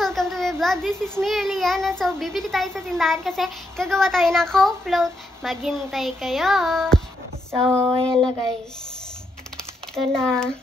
Welcome to my vlog. This is me, Liana. So, bibili tayo sa tindahan kasi gagawa tayo ng Coke float. Maghintay kayo. So, ayan na guys. Ito na.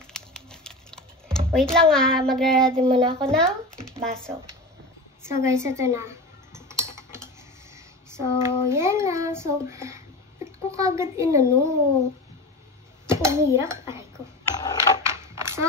Wait lang magra-ready muna ako ng baso. So guys, ito na. So, yan na. So, ba't ko kagad inano? Ang hirap. Aray ko. So,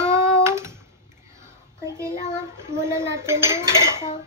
okay, kailangan muna natin ng isang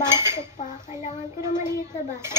baso pa. Kailangan ko na maliit na baso.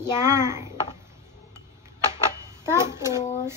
Yan. Tapos,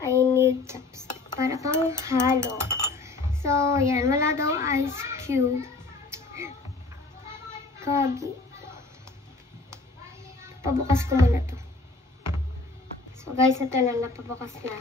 I need chopstick para pang halo. So, yan. Wala daw ice cube. Kagi. Pabukas ko muna to. So, guys, ito na. Napabukas na.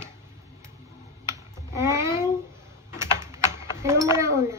And, ano muna una?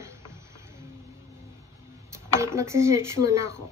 Wait, magsa-search muna ako.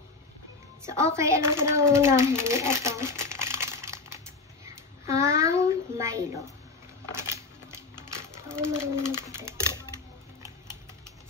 So, okay. Alam ko na unahin. Ito. Ang Milo.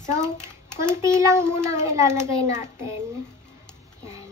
So, konti lang muna ang ilalagay natin. Yan.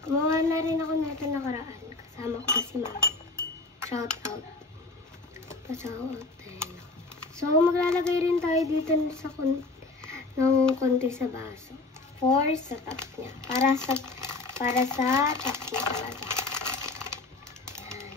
Gumawa na rin ako nito nakaraan. Kasama ko si Mama. Shout out. Pa-shout out din. So, maglalagay rin tayo dito sa ng konti sa baso. For sa top niya. Para sa top niya talaga. Yan.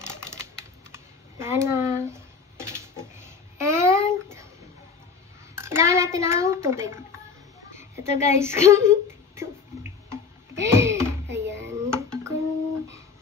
Lana. And, kailangan natin ng tubig. Ito guys, ayan.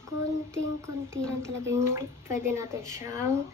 Kunting-kunti lang talaga yung pwede natin siyang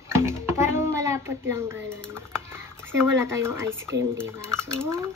parang malapot lang ganun. Kasi wala tayong ice cream, diba? So,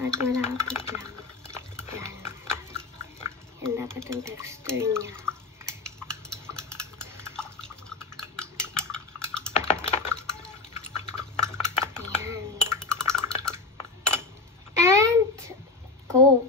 at malapot lang. Yan. Yan dapat yung texture niya. Coke.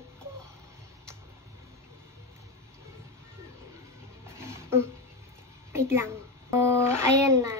Wait lang. So, ayan na.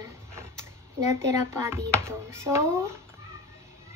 Natira pa dito. So,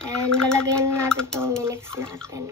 and lalagyan natin itong minix natin.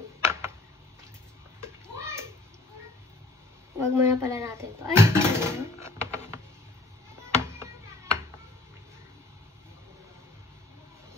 Wag muna pala natin ito. Ay, ano?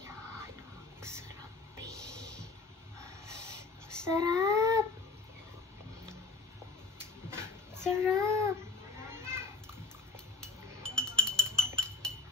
Yan. Sarap eh. Sarap! Sarap!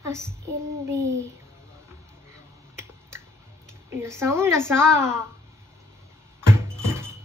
As in the lasang-lasa!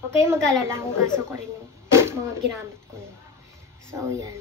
Okay, mag-alala. Hugasan ko rin yung mga ginamit ko. So, yan.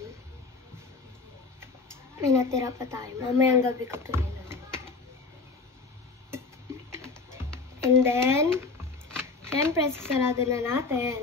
May natira pa tayo. Mamayang gabi ko ito yun. And then, siyempre, sasarado na natin.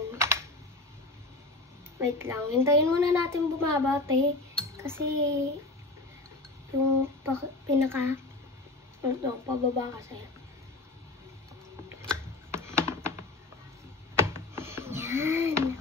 Wait lang. Hintayin muna natin bumaba, te. Kasi, yung pinaka, pababa kasi. Yan.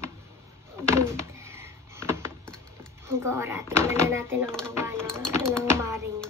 Good. Hanggang oras. Tingnan na natin ang gawa ng maring.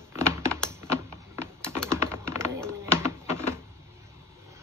Gawin muna natin.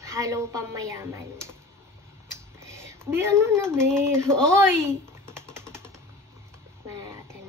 Halong pamayaman. Be, ano na, be? Oy! Mana natin.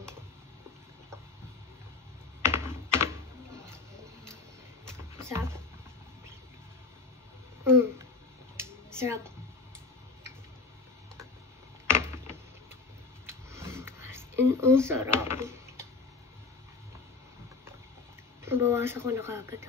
Sarap. Sarap. Ang sarap. Nabawasan ko na kagad.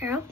Sarap.